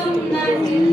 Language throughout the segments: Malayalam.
കേടും നട്ടിൽ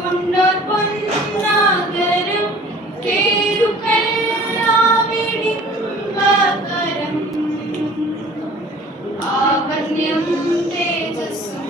ഉണ്ടോർ പൊന്നാകരം കേടുകല്ലാവിടിമ്പകരം ആവണ്യം തേജസ്സും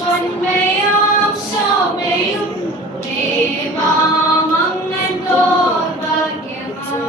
പൊന്മയാം ശോഭയും ദേവാമങ്ങൻ തോർ ഭാഗ്യമാ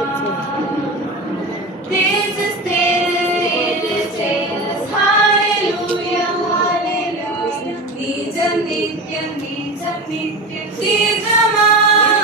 തേജസ് തേജസ് തേജസ് ഹല്ലേലൂയ ഹല്ലേലൂയ നിജം നിത്യം നിജം നിത്യം ദീർഘമായി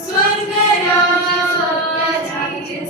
സ്വർഗരാജ്യ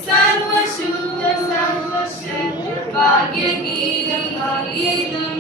സർവശുദ്ധ സർവശക്ത ഭാഗ്യഗീതം ഭാഗ്യഗീതം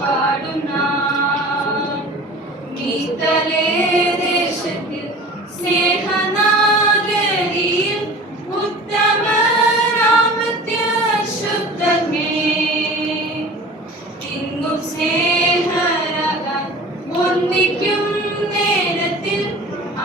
പാടും നാം നീതലേ ദേശത്തിൽ സ്നേഹനാഗരിയിൽ ഉത്തമ രാമത്യ ശുദ്ധമേ തിങ്ങും സ്നേഹരാഗം ഒന്നിക്കും നേരത്തിൽ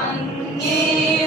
അങ്ങേ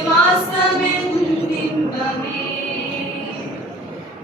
വാസമെൻ ബിംബമേ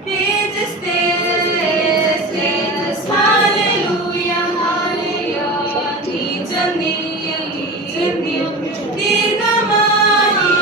തേജസ് തേജസ് തേജസ് ഹല്ലേലൂയ ഹല്ലേലൂയ നിജം നിത്യം നിജം നിത്യം ദീർഘമായി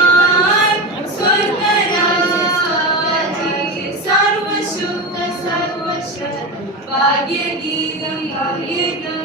സ്വർഗരാജ്യ സർവശുദ്ധ സർവശക്ത ഭാഗ്യഗീതം ഭാഗ്യഗീതം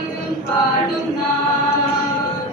പാടും നാം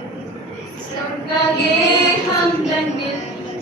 സ്വർഗഗേഹം തന്നിൽ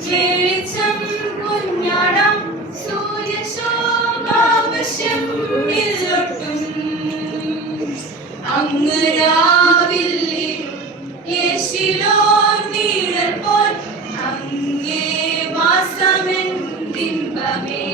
വെളിച്ചം കുഞ്ഞാടം സൂര്യശോഭാവശ്യം ഇല്ലൊട്ടും അങ്ങ് രാവിലും യേശിലോ നീഴൽ പോൽ അങ്ങേ വാസമെൻ ബിംബമേ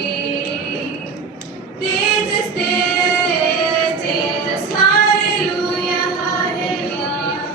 തേജസ് തേജസ് തേജസ് ഹല്ലേലൂയ ഹല്ലേലൂയ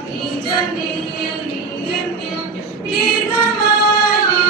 നിജം നിത്യം നിജം നിത്യം ദീർഘമായി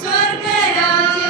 സ്വർഗരാജ്യ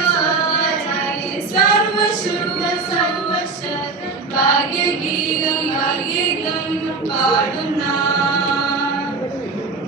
സർവശുദ്ധ സർവശക്ത ഭാഗ്യഗീതം ഭാഗ്യഗീതം പാടും നാം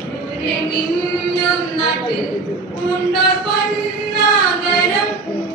ദൂരെ മിന്നും നാട്ടിൽ ഉണ്ടോ പൊന്നാകരം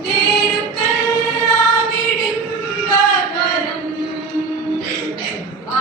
തേരുക്കല്ലാവിടിമ്പകരം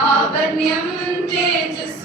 ആവണ്യം തേജസ്